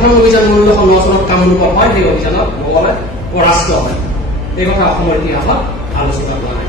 প্ৰথম অভিযান 1909 চনত কামৰূপত হয় সেই অভিযানত মোগলে পৰাস্ত হয় এই কথা অসমৰ ইতিহাসত আলোচনা কৰা নাই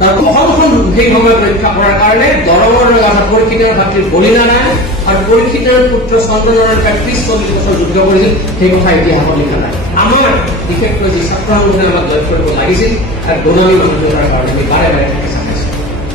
তাৰ অসমখন সেই সময়ত ৰক্ষা কৰাৰ কাৰণে দৰঙৰ ৰজা পৰীক্ষিতৰ ভাতৃৰ বলিদান নাই আৰু পৰীক্ষিতৰ পুত্ৰ চন্দ্ৰনাৰায়ণ ৩৫-৪০ বছৰ যুদ্ধ কৰিছিল সেই কথা ইতিহাসত লিখা নাই আমাৰ বিশেষকৈ যি ছাত্ৰ আন্দোলনে আমাক জয় কৰিব লাগিছিল তাৰ গুণামী মানুহৰ কাৰণে আমি বাৰে বাৰে থাকি চাইছোঁ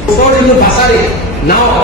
ওচৰৰ যিটো বাছাৰী নাও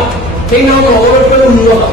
সেই নাও মোগলতকৈ উন্নত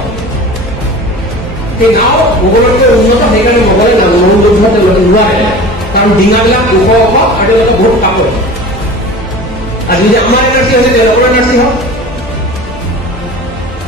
সেই নাও মোগলতকৈ উন্নত সেইকাৰণে মোগলে নৰম যুদ্ধ তেওঁলোকে নোৱাৰে কাৰণ ডিঙাবিলাক ওখ ওখ আৰু তেওঁলোকে বহুত কাপোৰ আজি যদি আমাৰ এনাৰ্জি হৈছে তেওঁলোকৰ এনাৰ্জি হওক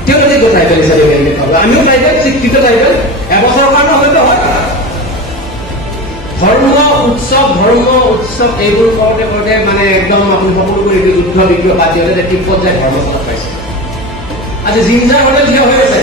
তেওঁলোকে ট্ৰাইবেল হিচাপে বেলেগ পাব আমিও ট্ৰাইবেল শিক্ষিত ট্ৰাইবেল এবছৰৰ কাৰণে হয়তো হয় ধৰ্ম উৎসৱ এইবোৰ কৰোঁতে কৰোঁতে মানে একদম আপুনি সকলো কৰি যুদ্ধ বিগ্ৰহ বাদ দিওঁতে তিব্বত যায় ধৰ্মশালা পাইছে আজি জিঞ্জাৰ হোটেল থিয় হৈ আছে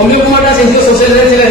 অমিয় কুমাৰ দাস এনজিঅ' ছ'চিয়েল ছিলে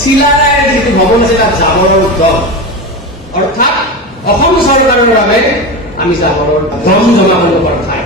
চিলাৰায়ৰ যিটো ভৱন আছে তাত জাবৰৰ দল অৰ্থাৎ অসম চৰকাৰৰ বাবে আমি জাবৰৰ দম জমা কৰিব পৰা ঠাই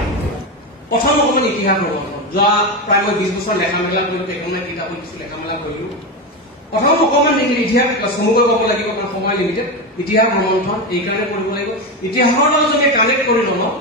প্ৰথম অকণমান ইতিহাস ভ্ৰমণ যোৱা প্ৰায় মই 20 বছৰ লেখা মেলা কৰি এখন কিতাপ কিছু লেখা মেলা কৰিলো প্ৰথম অকণমান ইতিহাস চমুকৈ ক'ব লাগিব কাৰণ সময় লিমিটেড ইতিহাস ভ্ৰমণখন এইকাৰণে কৰিব লাগিব ইতিহাসৰ লগত যদি কানেক্ট কৰি লওঁ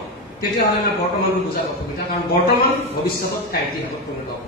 তেতিয়াহ'লে আমাৰ বৰ্তমানটো বুজা অসুবিধা কাৰণ বৰ্তমান ভৱিষ্যতত ইতিহাসত পৰিণত হ'ব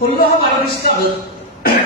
1612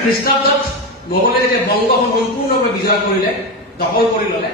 খ্ৰীষ্টাব্দত মোগলে যেতিয়া বংগখন সম্পূৰ্ণভাৱে বিজয় কৰিলে দখল কৰি ল'লে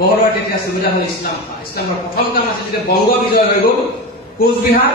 মোগলৰ তেতিয়া সুবিধা হ'ল ইছলামৰ প্ৰথম কাম আছিল যেতিয়া বংগ বিজয় হৈ গ'ল কোচবিহাৰ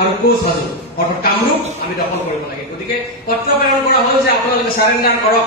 আৰু কোচহাজোৰ অৰ্থাৎ কামৰূপ আমি দখল কৰিব লাগে গতিকে পত্ৰ প্ৰেৰণ কৰা হ'ল যে আপোনালোকে চাৰেণ্ডাৰ কৰক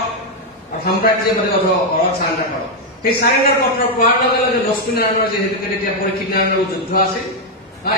আৰু সাম্ৰাজ্যবাদী ঘৰত চাৰেণ্ডাৰ কৰক সেই চাৰেণ্ডাৰ পত্ৰ পোৱাৰ লগে লগে লক্ষ্মীনাৰায়ণৰ যিহেতুকে তেতিয়া পৰীক্ষিত নাৰায়ণৰ যুদ্ধ আছিল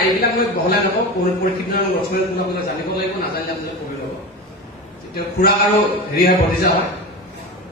এইবিলাক মই বহলাই নকওঁ পৰীক্ষিত নাৰায়ণ লক্ষ্মীনাৰায়ণ কোনোবা জানিব লাগিব নাজানিলে আপোনালোকে পঢ়ি ল'ব তেতিয়া খুৰা আৰু হেৰিয়াৰ ভতিজা হয়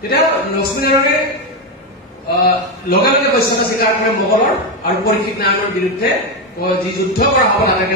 তেতিয়া লক্ষ্মীনাৰায়ণে লগে লগে বৈশ্যতা স্বীকাৰ কৰে মোগলৰ আৰু পৰীক্ষিত নাৰায়ণৰ বিৰুদ্ধে যি যুদ্ধ কৰা হ'ব নালাগে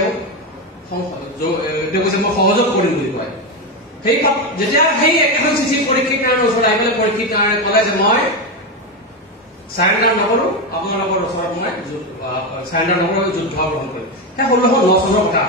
কৈছে মই সহযোগ কৰিম বুলি কয় সেই যেতিয়া সেই একেখন চিঠি পৰীক্ষিত নাৰায়ণৰ ওচৰত আহি পেলাই পৰীক্ষিত নাৰায়ণে ক'লে যে মই চাৰেণ্ডাৰ নকৰো আপোনালোকৰ ওচৰত মই চাৰেণ্ডাৰ নকৰো যুদ্ধ গ্ৰহণ কৰিম সেই 1609 চনৰ কথা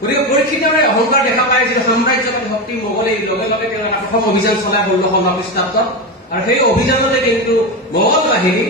গতিকে পৰীক্ষিত নাৰায়ণে অহংকাৰ দেখা পায় যে সাম্ৰাজ্যবাদী শক্তি মোগলে লগে লগে তেওঁ এটা প্ৰথম অভিযান চলাই 1609 খ্ৰীষ্টাব্দত আৰু সেই অভিযানতে কিন্তু মোগল বাহিনী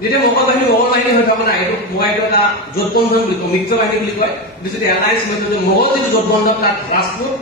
যেতিয়া মোগল বাহিনী হৈ থকা নাই এইটো মই এইটো এটা জোটবন্ধন বুলি কওঁ মিত্ৰ বাহিনী বুলি কয় যদি এলায়েন্স মোগল যিটো জোটবন্ধন তাত ৰাজপুত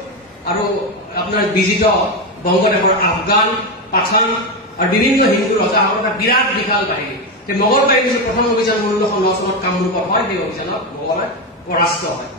আৰু আপোনাৰ বিজিত বংগদেশৰ আফগান পাঠান আৰু বিভিন্ন হিন্দু ৰজাসকলৰ এটা বিৰাট বিশাল বাহিনী সেই মোগল বাহিনীৰ প্ৰথম অভিযান 1609 চনত কামৰূপত হয় সেই অভিযানত মোগলে পৰাস্ত হয়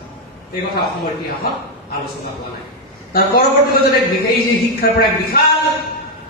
এই কথা অসমৰ ইতিহাসত আলোচনা হোৱা নাই তাৰ পৰৱৰ্তীতে যদি এই যে শিক্ষাৰ পৰা বিশাল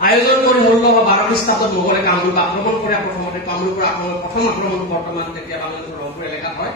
আয়োজন কৰি 1612 খ্ৰীষ্টাব্দত মোগলে কামৰূপ আক্ৰমণ কৰে প্ৰথমতে কামৰূপৰ প্ৰথম আক্ৰমণ বৰ্তমান তেতিয়া বাংলাদেশৰ ৰংপুৰ এলেকাত হয়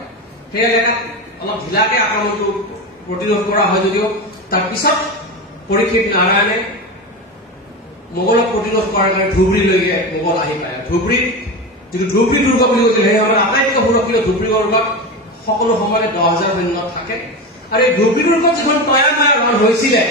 সেই এলেকাত অলপ ঢিলাকে আক্ৰমণটো প্ৰতিৰোধ কৰা হয় যদিও তাৰ পিছত পৰীক্ষিত নাৰায়ণে মোগলক প্ৰতিৰোধ কৰাৰ কাৰণে ধুবুৰীলৈকে মোগল আহি পায় ধুবুৰীত যিটো ধুবুৰী দুৰ্গ বুলি কৈছিল সেই সময়ত আটাইতকৈ সুৰক্ষিত ধুবুৰী দুৰ্গত সকলো সময়তে 10,000 সৈন্য থাকে আৰু এই ধুবুৰী দুৰ্গত যিখন তৈয়াৰ হৈছিলে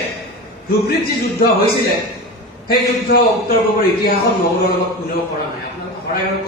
ধুবুৰীত যি যুদ্ধ হৈছিলে সেই যুদ্ধ উত্তৰ পূবৰ ইতিহাসত মোগলৰ লগত কোনেও কৰা নাই আপোনালোকে শৰাইঘাটৰ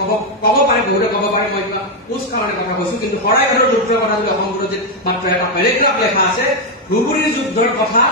ক'ব পাৰে বহুতে ক'ব পাৰে মই কিবা কোচ কাৰণে কথা কৈছো কিন্তু শৰাইঘাটৰ যুদ্ধৰ কথা যদি অসম বুৰঞ্জীত মাত্ৰ এটা পেৰেগ্ৰাফ লেখা আছে ধুবুৰীৰ যুদ্ধৰ কথা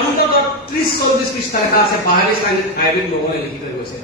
অন্ততঃ 30-40 পৃষ্ঠা লেখা আছে বাহাৰী সাহিত্যত মোগলে লিখি থৈ গৈছে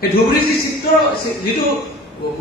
সেই ধুবুৰীৰ যি চিত্ৰ যিটো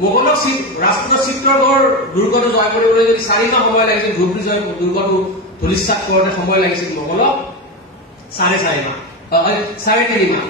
মোগলক ৰাজপুতৰ চিত্ৰগড় দুৰ্গটো জয় কৰিবলৈ যদি 4 মাহ সময় লাগিছিল ধুবুৰী জয় দুৰ্গটো ধূলিসাৎ কৰোঁতে সময় লাগিছিল মোগলক 4.5 মাহ 3.5 মাহ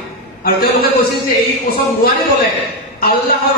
আৰু তেওঁলোকে কৈছিল যে এই কোচক নোৱাৰি গ'লে আল্লাহৰ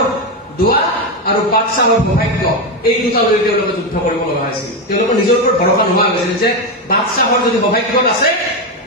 দোৱা আৰু বাদশাহৰ সৌভাগ্য এই দুটা লৈ তেওঁলোকে যুদ্ধ কৰিব লগা হৈছিল তেওঁলোকৰ নিজৰ ওপৰত ভৰসা নোহোৱা হৈছিল যে বাদশাহৰ যদি সৌভাগ্যত আছে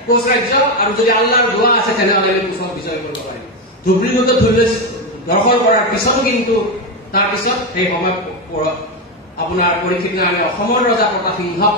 কোচ ৰাজ্য আৰু যদি আল্লাহৰ দোৱা আছে তেনেহ'লে আমি কোচক বিজয় কৰিব পাৰিম ধুবুৰী যুদ্ধ দখল কৰাৰ পিছতো কিন্তু তাৰ পিছত সেই সময় আপোনাৰ পৰীক্ষিত নাৰায়ণে অসমৰ ৰজা প্ৰতাপ সিংহক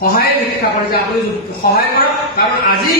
সহায় ভিক্ষা কৰে যে আপুনি সহায় কৰক কাৰণ আজি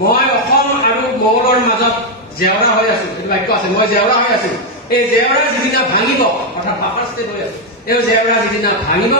মই অসম আৰু মোগলৰ মাজত জেওৰা হৈ আছো এইটো বাক্য আছে মই জেওৰা হৈ আছো এই জেওৰা যিদিনা ভাঙিব অৰ্থাৎ ভাষাৰ ষ্টেট হৈ আছে এই জেওৰা যিদিনা ভাঙিব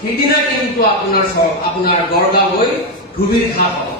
সিদিনা কিন্তু আপোনাৰ গড়গাঁও হৈ ধুবুৰীৰ ঘাট হ'ব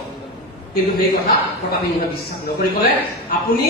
কিন্তু সেই কথা প্ৰতাপ সিংহই বিশ্বাস নকৰি ক'লে আপুনি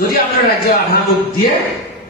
যদি আপোনাৰ ৰাজ্যৰ আধা মোক দিয়ে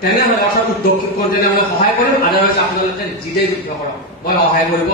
তেনেহ'লে অৰ্থাৎ দক্ষিণ তেনেহ'লে সহায় কৰিম আদাৰৱাইজ আপোনালোকে জিতে যুদ্ধ কৰক মই সহায় কৰিব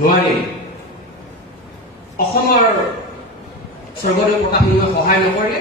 নোৱাৰিম অসমৰ স্বৰ্গদেউ প্ৰতাপ সিংহই সহায় নকৰিলে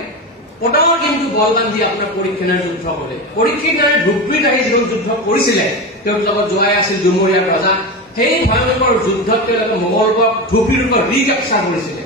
পটামৰ কিন্তু বলবান দি আপোনাৰ পৰীক্ষা নাৰায়ণ যুদ্ধ কৰিলে পৰীক্ষা নাৰায়ণ ধুবুৰীত আহি যিটো যুদ্ধ কৰিছিলে তেওঁৰ লগত জোৱাই আছিল ডুমৰীয়াৰ ৰজা সেই ভয়ংকৰ যুদ্ধত তেওঁলোকে মোগলক ধুবুৰীৰ পৰা ৰিকেপচাৰ কৰিছিলে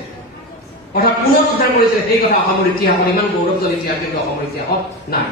অৰ্থাৎ পুনৰুদ্ধাৰ কৰিছিলে সেই কথা অসমৰ ইতিহাসত ইমান গৌৰৱজনক ইতিহাস কিন্তু অসমৰ ইতিহাসত নাই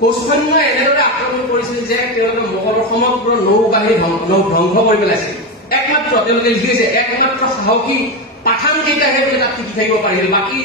কৌশল্যই এনেদৰে আক্ৰমণ কৰিছিল যে তেওঁলোকে মোগলৰ সমগ্ৰ নৌবাহিনী ধ্বংস কৰি পেলাইছিল একমাত্ৰ তেওঁলোকে লিখিছে একমাত্ৰ সাহসী পাঠান কেইটাহে বোলে তাত টিকি থাকিব পাৰিছিল বাকী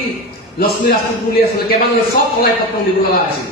লক্ষ্মী ৰাজপুত বুলি আছিলে কেইবাজনে চব পলাই পত্ৰম দিব লগা হৈছিল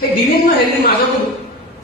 সেই বিভিন্ন হেৰিৰ মাজতো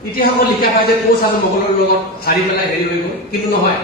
ইতিহাসত লিখা পায় যে কোচ আৰু মোগলৰ লগত হাৰি পেলাই হেৰি হৈ গ'ল কিন্তু নহয়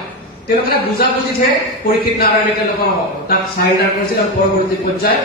তেওঁলোকে বুজাবুজিতহে পৰীক্ষিত নাৰায়ণে তেওঁলোকৰ তাত চাৰেণ্ডাৰ কৰিছিল আৰু পৰৱৰ্তী পৰ্যায়ত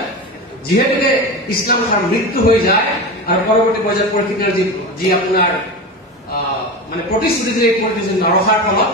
যিহেতুকে ইছলাম খাৰ মৃত্যু হৈ যায় আৰু পৰৱৰ্তী পৰ্যায়ত পৰীক্ষিতৰ যি আপোনাৰ মানে প্ৰতিশ্ৰুতি যে প্ৰতিশ্ৰুতি নৰখাৰ ফলত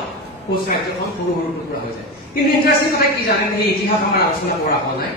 কোচ ৰাজ্যখন সৰু সৰু টুকুৰা হৈ যায় কিন্তু ইণ্টাৰেষ্টিং কথা কি জানে সেই ইতিহাস আমাৰ আলোচনা কৰা হোৱা নাই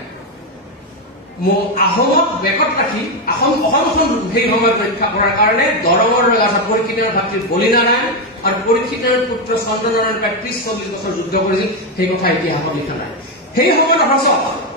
আহোমক বেকত ৰাখি অসমখন সেই সময়ত ৰক্ষা কৰাৰ কাৰণে দৰঙৰ ৰজা পৰীক্ষিতৰ ভাতৃ বলিনাৰায়ণ আৰু পৰীক্ষিতৰ পুত্ৰ চন্দ্ৰনাৰায়ণ প্ৰায় 30-40 বছৰ যুদ্ধ কৰিছিল সেই কথা ইতিহাসত লিখা নাই সেই সময়ত অৱশ্যে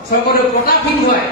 স্বৰ্গদেউ প্ৰতাপ সিংহই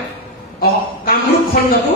কামৰূপ খণ্ডটো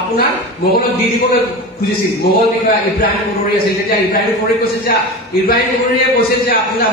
আপোনাৰ মোগলক দি দিবলৈ খুজিছিল মোগল বিষয়া ইব্ৰাহিম কুমৰী আছিল তেতিয়া ইব্ৰাহিম কুমৰী কৈছিল যে আপোনাৰ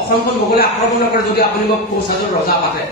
অসমখন মোগলে আক্ৰমণ নকৰে যদি আপুনি মোক কোচহাজৰ ৰজা পাতে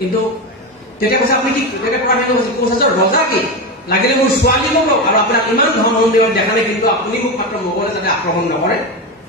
কিন্তু তেতিয়া কৈছে আপুনি কি তেতিয়া প্ৰধান কৈছিল কোচহাজৰ ৰজা কি লাগিলে মোৰ ছোৱালী মোক আৰু আপোনাক ইমান ধন মন্দিৰত দেখা নাই কিন্তু আপুনি মোক মাত্ৰ মোগলে যাতে আক্ৰমণ নকৰে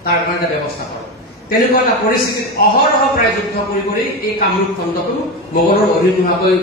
তাৰ কাৰণে এটা ব্যৱস্থা কৰক তেনেকুৱা এটা পৰিস্থিতিত অহৰহ প্ৰায় যুদ্ধ কৰি এই কামৰূপ খণ্ডটো মোগলৰ অধীন নোহোৱাকৈ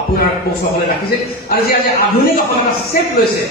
আপোনাৰ কোচসকলে ৰাখিছিল আৰু যি আজি আধুনিক অসম এটা চেপ লৈছে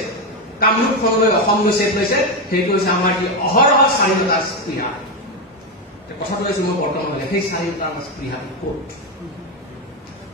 কামৰূপ খণ্ডলৈ অসমলৈ চেপ লৈছে সেইটো হৈছে আমাৰ যি অহৰহ স্বাধীনতাৰ স্পৃহা কথাটো হৈছে মই বৰ্তমানলৈ সেই স্বাধীনতাৰ স্পৃহাটো ক'ত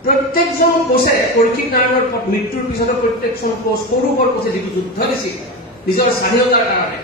প্ৰত্যেকজন কোচে পৰীক্ষিত নাৰায়ণৰ মৃত্যুৰ পিছতো প্ৰত্যেকজন কোচ সৰুবৰ কোচে যিটো যুদ্ধ দিছিল নিজৰ স্বাধীনতাৰ কাৰণে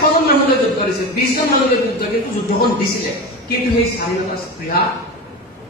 100জন মানুহলৈ যুদ্ধ দিছিল 20জন মানুহলৈ যুদ্ধ কিন্তু যুদ্ধখন দিছিলে কিন্তু সেই স্বাধীনতাৰ স্পৃহা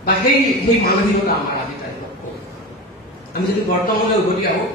বা সেই মানসিকতা আমাৰ আজি তাৰিখত কম আমি যদি বৰ্তমানলৈ উভতি আহোঁ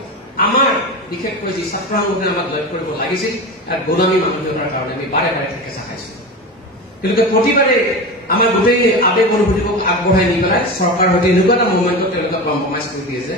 আমাৰ বিশেষকৈ যি ছাত্ৰ সংগঠনে আমাক জয় কৰিব লাগিছিল আৰু গোলামী মানসিকতাৰ কাৰণে আমি বাৰে বাৰে ঠেকেচা খাইছোঁ কিন্তু প্ৰতিবাৰে আমাৰ গোটেই আবেগ অনুভূতিক আগবঢ়াই নি পেলাই চৰকাৰৰ সৈতে এনেকুৱা এটা মুভমেণ্টত তেওঁলোকে কম্প্ৰমাইজ কৰি দিয়ে যে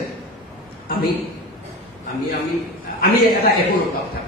আমি এটা একো নকৰা কথা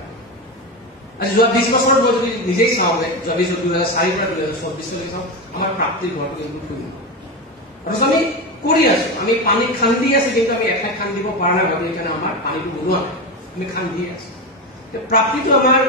আজি যোৱা 20 বছৰত মই যদি নিজেই চাওঁ যোৱা 2004 পৰা 2024 চাওঁ আমাৰ প্ৰাপ্তিৰ ঘৰটো কিন্তু থৈ অথচ আমি কৰি আছো আমি পানী খান্দি আছো কিন্তু আমি এঠাইত খান্দিব পৰা নাই ভাবি কাৰণে আমাৰ পানীটো বনোৱা নাই আমি খান্দি আছো প্ৰাপ্তিটো আমাৰ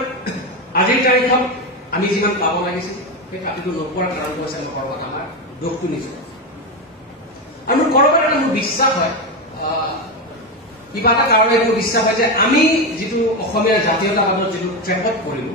আজিৰ তাৰিখত আমি যিমান পাব লাগিছিল সেই প্ৰাপ্তিটো নোপোৱাৰ কাৰণটো হৈছে আমাৰ কৰবাত আমাৰ দুখটো নিজৰ আৰু মোৰ কৰবাত এটা মোৰ বিশ্বাস হয় কিবা এটা কাৰণে মোৰ বিশ্বাস হয় যে আমি যিটো অসমীয়া জাতীয়তাবাদৰ যিটো ট্ৰেকত কৰিলো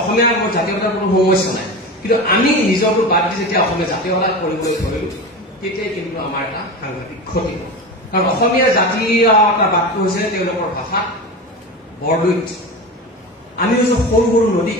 অসমীয়া মোৰ জাতীয়তাৰ কোনো সমস্যা নাই কিন্তু আমি নিজৰটো বাদ দি যেতিয়া অসমীয়া জাতীয়তা কৰিবলৈ ধৰিলো তেতিয়াই কিন্তু আমাৰ এটা সাংঘাতিক ক্ষতি হ'ল কাৰণ অসমীয়া জাতীয়তাবাদটো হৈছে তেওঁলোকৰ ভাষা বৰদৈত আমি হৈছো সৰু সৰু নদী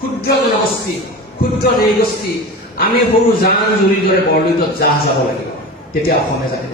ক্ষুদ্ৰ জনগোষ্ঠী ক্ষুদ্ৰ নৃগোষ্ঠী আমি সৰু জান জুৰিৰ দৰে বৰদৈতত জাহ যাব লাগিব তেতিয়া অসমীয়া জাতি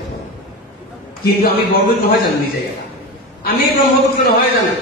কিন্তু আমি বৰদৈত নহয় জানো নিজে আমি ব্ৰহ্মপুত্ৰ নহয় জানো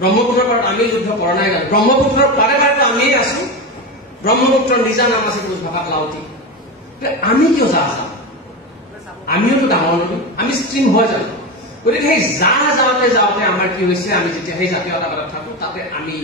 ব্ৰহ্মপুত্ৰৰ পাৰত আমি যুদ্ধ কৰা নাই জানো ব্ৰহ্মপুত্ৰৰ পাৰে পাৰে আমিয়ে আছো ব্ৰহ্মপুত্ৰৰ নিজা নাম আছে কোচ ভাষাত লাউতি আমি কিয় যাওঁ আমিওতো ডাঙৰ নদী আমি ষ্ট্ৰীম হয় জানো গতিকে সেই যাওঁতে আমাৰ কি হৈছে আমি যেতিয়া সেই জাতীয়তাবাদত থাকো তাতে আমি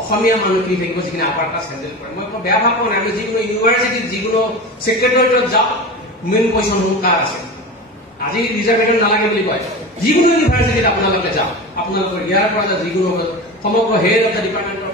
অসমীয়া মানুহখিনি থাকিব যিখিনি আপাৰ ক্লাছ হেণ্ডেল কৰে মই বেয়া ভাৱ পোৱা নাই আমি যিকোনো ইউনিভাৰ্চিটিত যিকোনো ছেক্ৰেটাৰিয়েটত যাওঁ মেইন পজিশ্যন কাৰ আছে আজি ৰিজাৰ্ভেশ্যন নালাগে বুলি কয় যিকোনো ইউনিভাৰ্চিটিত আপোনালোকে যাওক আপোনালোকৰ ইয়াৰ পৰা যিকোনো সমগ্ৰ হেড অফ দ্য ডিপাৰ্টমেণ্টৰ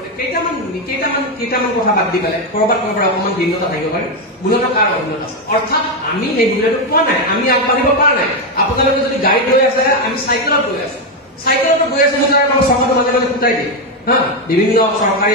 কেইটামান কথা বাদ দি পেলাই কৰবাত অকণমান ভিন্নতা থাকিব পাৰে মূলত কাৰ অভিন্নতা আছে অৰ্থাৎ আমি সেই মূল্যটো পোৱা নাই আমি আগবাঢ়িব পৰা নাই আপোনালোকে যদি গাড়ীত লৈ আছে আমি চাইকেলত গৈ আছো যদি আমাৰ চৰকাৰটো মাজে মাজে ফুটাই দিয়ে হা বিভিন্ন চৰকাৰী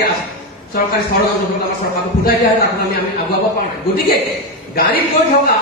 ষড়যন্ত্ৰ আমাৰ চৰকাৰটো ফুটাই দিয়া হয় তাত আমি আগুৱাব পৰা নাই গতিকে গাড়ীত গৈ থকা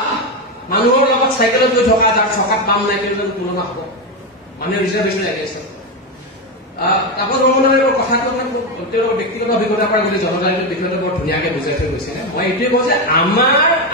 মানুহৰ লগত চাইকেলত গৈ থকা যাৰ চকাত পাম নাই কিন্তু তুলনা হ'ব মানুহে ৰিজাৰ্ভেশ্যন লাগিছে তাপস বৰ্মনৰ কথাটো তেওঁলোকৰ ব্যক্তিগত অভিজ্ঞতাৰ পৰা যদি জনজাতিৰ বিষয়টো বৰ ধুনীয়াকৈ বুজাই থৈ গৈছে মই এইটোৱে কওঁ যে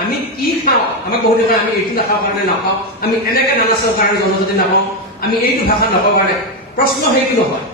আমি কি খাওঁ আমাক বহুত দেখা আমি এইটো নাখাওঁ কাৰণে নাপাওঁ আমি এনেকে নানাচৰ কাৰণে জনজাতি নাপাওঁ আমি এইটো ভাষা নাপাওঁ কাৰণে প্ৰশ্ন সেইটো নহয়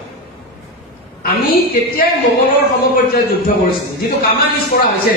আমি কেতিয়াই মোগলৰ সমপৰ্যায়ত যুদ্ধ কৰিছিলো যিটো কামান ইউজ কৰা হৈছে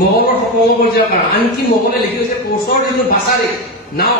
মোগলৰ সপ্তম পৰ্যায়ৰ কাৰণ আনকি মোগলে লিখি হৈছে কোচৰ যিটো বাছাৰী নাও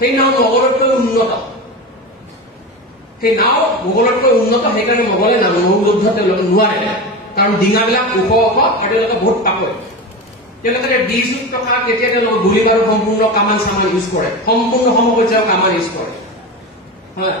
সেই নাও মোগলতকৈ উন্নত সেই নাও মোগলতকৈ উন্নত সেইকাৰণে মোগলে নৌ যুদ্ধ তেওঁলোকে নোৱাৰে কাৰণ ডিঙাবিলাক ওখ ওখ আৰু তেওঁলোকে বহুত পাকৈত তেওঁলোকে ডিজুত থকা তেতিয়া তেওঁলোকে গুলী বাৰুদ সম্পূৰ্ণ কামান চামান ইউজ কৰে সম্পূৰ্ণ সমপৰ্যায়ৰ কামান ইউজ কৰে হয়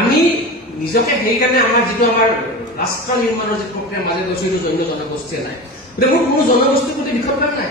আমি নিজকে সেইকাৰণে আমাৰ যিটো আমাৰ ৰাষ্ট্ৰ নিৰ্মাণৰ যি প্ৰক্ৰিয়াৰ মাজে গৈছে এইটো জৈন জনগোষ্ঠীয়ে নাই গতিকে মোৰ কোনো জনগোষ্ঠীৰ প্ৰতি বিক্ষোভ নাই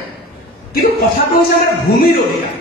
কিন্তু কথাটো হৈছে আমাৰ ভূমিৰ অধিকাৰ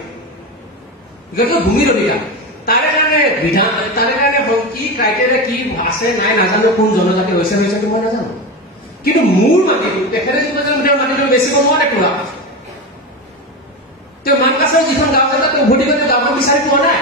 ভূমিৰ অধিকাৰ তাৰে কাৰণে বিধান তাৰে কাৰণে কি ক্ৰাইটেৰিয়া কি আছে নাই নাজানো কোন জনজাতি হৈছে মই নাজানো কিন্তু মোৰ মাটিটো তেখেতে যিটো মাটিটো বেছিব নোৱাৰে পুৰা তেওঁ মানকাছৰ যিখন গাঁও আছে তাত উভতি গৈ গাঁওখন বিচাৰি পোৱা নাই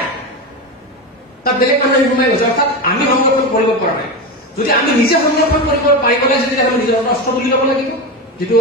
তাত বেলেগ মানুহে সোমাই গৈছে অৰ্থাৎ আমি সংৰক্ষণ কৰিব পৰা নাই যদি আমি নিজে সংৰক্ষণ কৰিব পাৰিবলৈ যদি আমি নিজৰ অস্ত্ৰ তুলি ল'ব লাগিব যিটো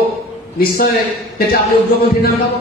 নিশ্চয় তেতিয়া আপুনি উগ্ৰপন্থী নাম পাব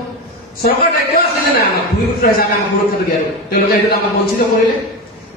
চৰকাৰ দায়িত্ব আছে যে নাই আমাক ভূমিপুত্ৰ হিচাপে আমাক সুৰক্ষা দিয়াৰ তেওঁলোকে সেইটো আমাক বঞ্চিত কৰিলে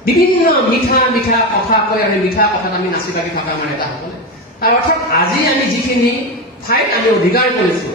বিভিন্ন মিঠা মিঠা কথা কৈ আমি মিঠা কথাত আমি নাচি বাগি থকা আমাৰ নেতাসকলে তাৰ অৰ্থাৎ আজি আমি যিখিনি ঠাইত আমি অধিকাৰ কৰিছো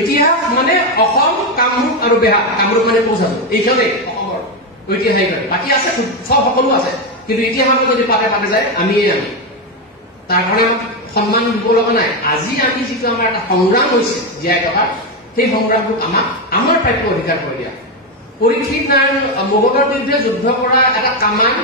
ইতিহাস মানে অসম কামৰূপ আৰু কামৰূপ মানে পৌঁছাটো এইখনেই অসমৰ ঐতিহাসিক বাকী আছে চব সকলো আছে কিন্তু ইতিহাসত যদি পাতে যায় আমি তাৰ কাৰণে আমাক সন্মান দিব লগা নাই আজি আমি যিটো আমাৰ এটা সংগ্ৰাম হৈছে জীয়াই থকাৰ সেই সংগ্ৰামটোক আমাক আমাৰ প্ৰাপ্য অধিকাৰ কৰি দিয়া পৰীক্ষিত নাৰায়ণ মোগলৰ বিৰুদ্ধে যুদ্ধ কৰা এটা কামান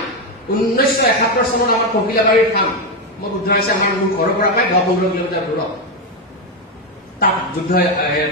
1971 চনত আমাৰ কপিলাবাৰীৰ ফাৰ্ম মই উদ্ধাৰিছে আমাৰ ঘৰৰ পৰা প্ৰায় 10-15 কিলোমিটাৰ দূৰত তাত যুদ্ধ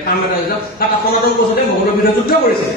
ফাৰ্ম এটা তাত সনাতন কোচতে মোগলৰ বিৰুদ্ধে যুদ্ধ কৰিছিলে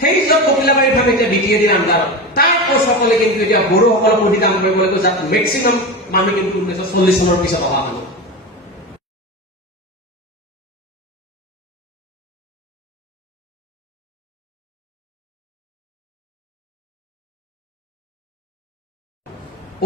সেই যত কপিলাবাৰীৰ ফাৰ্ম এতিয়া BTADৰ আণ্ডাৰত তাৰ কোচসকলে কিন্তু এতিয়া বড়োসকলৰ প্ৰতি কাম কৰিব লাগিব যাত মেক্সিমাম মানুহ কিন্তু 1940 চনৰ পিছত অহা মানুহ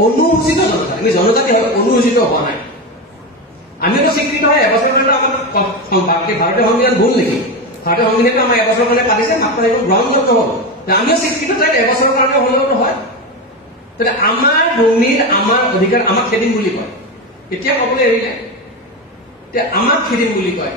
অনুসূচিত জনতা আমি জনজাতি অনুসূচিত হোৱা নাই আমিতো স্বীকৃত হয় এবছৰ কাৰণে আমাৰ ভাৰতীয় সংবিধান ভুল নেকি ভাৰতীয় সংবিধানটো আমাৰ এবছৰ কাৰণে পাতিছে মাত্ৰ সেইটো গ্ৰহণযোগ্য হ'ল আমিও স্বীকৃত তাই এবছৰৰ কাৰণে হ'লেও নহয় তেতিয়া আমাৰ ভূমিৰ আমাৰ অধিকাৰ আমাক খেদিম বুলি কয় এতিয়া ক'বলৈ এৰিলে আমাক খেদিম বুলি কয়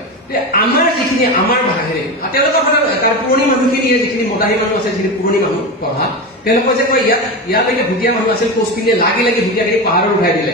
আমাৰ যিখিনি আমাৰ ভাষাৰে তেওঁলোকৰ তাৰ পুৰণি মানুহখিনিয়ে যিখিনি মদাহী মানুহ আছে যিখিনি পুৰণি মানুহ প্ৰভাৱ তেওঁলোকে যে কয় ইয়ালৈকে ভুটীয়া মানুহ আছিল কোচখিনিয়ে লাগি ভুটীয়াখিনি পাহাৰত উঠাই দিলে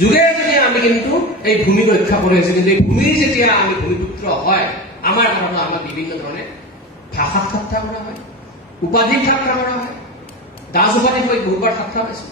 যুগে যদি আমি কিন্তু এই ভূমিক ৰক্ষা কৰি আছো কিন্তু এই ভূমিৰ যেতিয়া আমি ভূমিপুত্ৰ হয় আমাৰ কথাটো আমাক বিভিন্ন ধৰণে ভাষাত ঠাট্টা কৰা হয় উপাধিত ঠাট্টা কৰা হয় দাস উপাধি মই বহুবাৰ ঠাট্টা পাইছো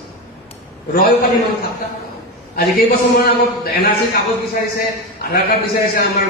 ৰয় উপাধি মানুহ ঠাট্টা কৰা হয় আজি কেইবছৰমান আগত NRC কাগজ বিচাৰিছে আধাৰ কাৰ্ড বিচাৰিছে আমাৰ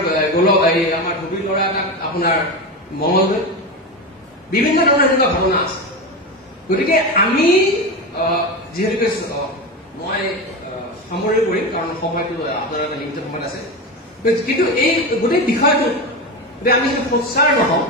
আমাৰ ধুবুৰী ল'ৰা এটাক আপোনাৰ মঙলদৈ বিভিন্ন ধৰণৰ এনেকুৱা ঘটনা আছে গতিকে আমি যিহেতুকে মই সামৰি কৰিম কাৰণ সময়টো আপোনাৰ এটা লিমিটেড সময়ত আছে কিন্তু এই গোটেই বিষয়টো যদি আমি যদি সোচ্চাৰ নহওঁ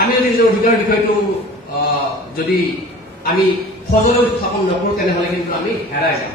আমি যদি নিজৰ অধিকাৰৰ বিষয়টো যদি আমি সজলে উত্থাপন নকৰোঁ তেনেহ'লে কিন্তু আমি হেৰাই যাম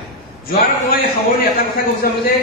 যোৱাৰ মই সামৰণি এটা কথা কৈছো আমি যে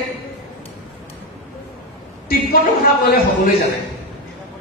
তিব্বতৰ কথা ক'লে সকলোৱে জানে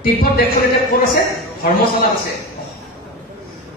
তিব্বত দেশখন এতিয়া ক'ত আছে ধৰ্মশালাত আছে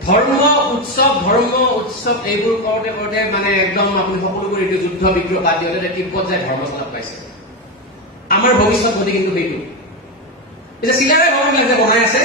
ধৰ্ম উৎসৱ এইবোৰ কৰোঁতে মানে একদম আপুনি সকলোবোৰ এইটো যুদ্ধ বিগ্ৰহ বাদ দিওঁতে তিব্বত যায় ধৰ্মশালাত পাইছে আমাৰ ভৱিষ্যত গতি কিন্তু সেইটো এতিয়া চিলাৰে ভৱনবিলাক যে বনাই আছে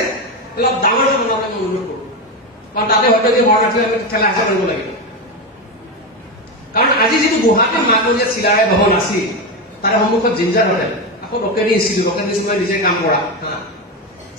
অলপ ডাঙৰ বনাবলৈ মই অনুৰোধ কৰোঁ কাৰণ তাতে হয়তো যে শৰণাৰ্থী আমি ঠেলা হেঁচা কৰিব লাগিব কাৰণ আজি যিটো গুৱাহাটীৰ মাজমজিয়াত চিলাৰে ভৱন আছিল তাৰে সন্মুখত জিঞ্জাৰ হোটেল আকৌ ৰকেৰী ইনষ্টিটিউট নিজে কাম কৰা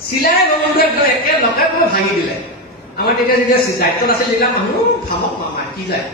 চিলাৰে ভৱনটো একদম একেলগে ভাঙি দিলে আমাৰ তেতিয়া যেতিয়া দায়িত্বত আছিল যিবিলাক মানুহ ভাবক মামা কি যায়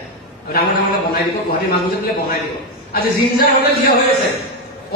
ডাঙৰ বনাই দিব গুৱাহাটীৰ মাজমজিয়াত বোলে বনাই দিব আজি জিঞ্জাৰ হোটেল দিয়া হৈ আছে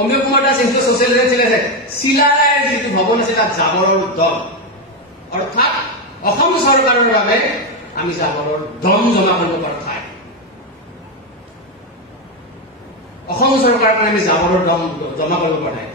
অমীয় কুমাৰ দাস যিটো ছচিয়েল মিডিয়াত চলাইছে চিলাৰে যিটো ভৱন আছে তাত জাবৰৰ দল অৰ্থাৎ অসম চৰকাৰৰ বাবে আমি জাবৰৰ দম জমা কৰিব পাৰোঁ ঠাই অসম চৰকাৰৰ কাৰণে আমি জাবৰৰ দম জমা কৰিব পৰা নাই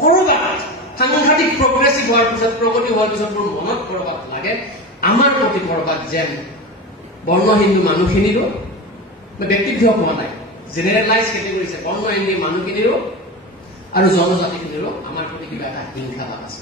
কৰবাত সাংঘাতিক প্ৰগ্ৰেছিভ হোৱাৰ পিছত প্ৰগতি হোৱাৰ পিছত মোৰ মনত কৰবাত লাগে আমাৰ প্ৰতি কৰবাত যেন বৰ্ণ হিন্দু মানুহখিনিৰো ব্যক্তিগত হোৱা নাই জেনেৰেলাইজ কেটেগৰীছে বৰ্ণ হিন্দু মানুহখিনিৰো আৰু জনজাতিখিনিৰো আমাৰ প্ৰতি কিবা এটা হিংসা ভাৱ আছে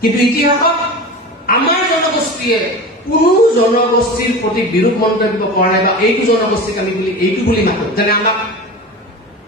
কিন্তু ইতিহাসত আমাৰ জনগোষ্ঠীয়ে কোনো জনগোষ্ঠীৰ প্ৰতি বিৰূপ মন্তব্য কৰা নাই বা এইটো জনগোষ্ঠীক আমি বুলি এইটো বুলি মাতো যেনে আমাক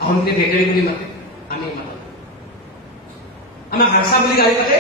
আহোমকে ভেটেৰী বুলি মাতে আমি আমাৰ হাৰচা বুলি গাড়ী পাতে,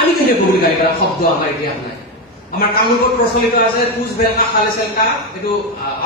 আমি কিন্তু একো বুলি গাড়ী পাতা শব্দ আমাৰ ইতিহাস নাই। আমাৰ কামৰূপত প্ৰচলিত আছে কুচ ভেলকা খালে চেলকা, এইটো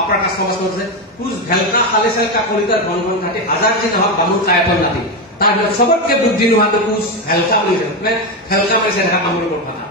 আপাৰ কাষ্ট আছে কুচ ভেলকা খালে চেলকা কলিতাৰ ঘন ঘন ঘাটি হাজাৰ দিন হওক বামুণ কায়পন নাতি। তাৰ ভিতৰত চবতকে বুদ্ধি নোহোৱাটো কুচ ভেলকা বুলি মানে ভেলকা মাৰিছে দেখা কামৰূপৰ ভাষা।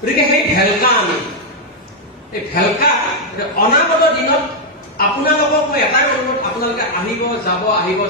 গতিকে সেই ভেলকা আমি এই ভেলকা অনাগত দিনত আপোনালোকক মই এটাই অনুৰোধ, আপোনালোকে আহিব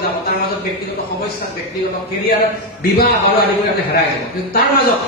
যাব, তাৰ মাজত ব্যক্তিগত সমস্যা, ব্যক্তিগত কেৰিয়াৰ, বিবাহ আৰু আদি কৰি আপুনি হেৰাই যাব। কিন্তু তাৰ মাজত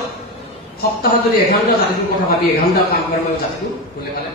সপ্তাহত যদি এঘণ্টা জাতিটোৰ কথা ভাবি এঘণ্টা কাম কৰাৰ বাবে জাতিটো বোলে পালে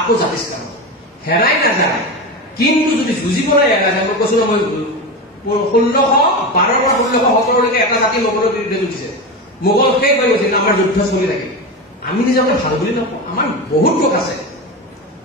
আকৌ জাতিষ্কাৰ হেৰাই নাযায়। কিন্তু যদি যুঁজিবলৈ এৰাই যায়, মই কৈছো মই 1612 পৰা 1617 এটা জাতি মোগলৰ বিৰুদ্ধে যুঁজিছে, মোগল শেষ হৈ গৈছিল, আমাৰ যুদ্ধ চলি থাকিল। আমি নিজকে ভাল বুলি নকওঁ, আমাৰ বহুত লোক আছে,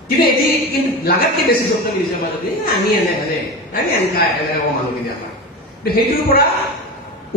কিন্তু এটি কিন্তু লাগাতকে বেছি যত্ন নিজৰ মাজত আমি এনে হলে আমি এনেকা মানুহখিনি আমাৰ। কিন্তু সেইটোৰ পৰা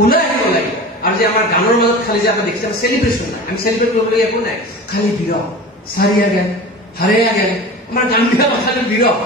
ওলাই আহিব লাগিব। আৰু যে আমাৰ গানৰ মাজত খালি যে আপুনি দেখিছে চেলিব্ৰেশ্যন নাই, আমি চেলিব্ৰেট কৰিবলৈ একো নাই, খালি বিৰহ চাৰিয়া গেল হাৰিয়া গেল, আমাৰ গান বিলাক খালি বিৰহ,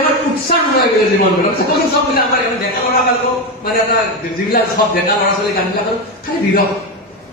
আমাৰ উৎসাহ নোহোৱা গেল জীৱনবিলাক চব বিলাক আমাৰ ডেকা ল'ৰা বিলাকো মানে এটা যিবিলাক সব ডেকা ল'ৰা ছোৱালী গান বিলাক খালি বিৰহ,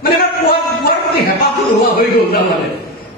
মানে এটা পোৱাৰ প্ৰতি হেঁপাহটো নোহোৱা হৈ গ'ল তাৰমানে।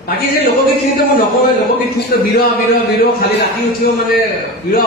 বাকী যে লোকগীত খিনিতো মই নকওঁৱে, লোকগীত খিনিতো বিৰহ বিৰহ বিৰহ, খালি ৰাতি উঠিও মানে বিৰহ,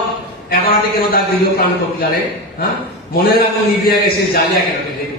এটা ৰাতি কেন দাগ দিলো প্ৰাণ কপিলাৰে, হা মনেৰে আকৌ নিবিয়া গৈছে জালিয়া কেনেকে, সেইটো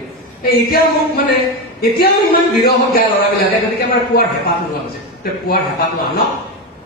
এতিয়াও মোক মানে এতিয়াও ইমান বিৰহত গায় ল'ৰাবিলাকে। গতিকে আমাৰ পোৱাৰ হেঁপাহ নোহোৱা হৈছে, পোৱাৰ হেঁপাহটো আনক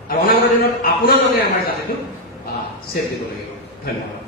আৰু অনাগত দিনত আপোনালোকে আমাৰ জাতিটোক চেভ দিব লাগিব। ধন্যবাদ।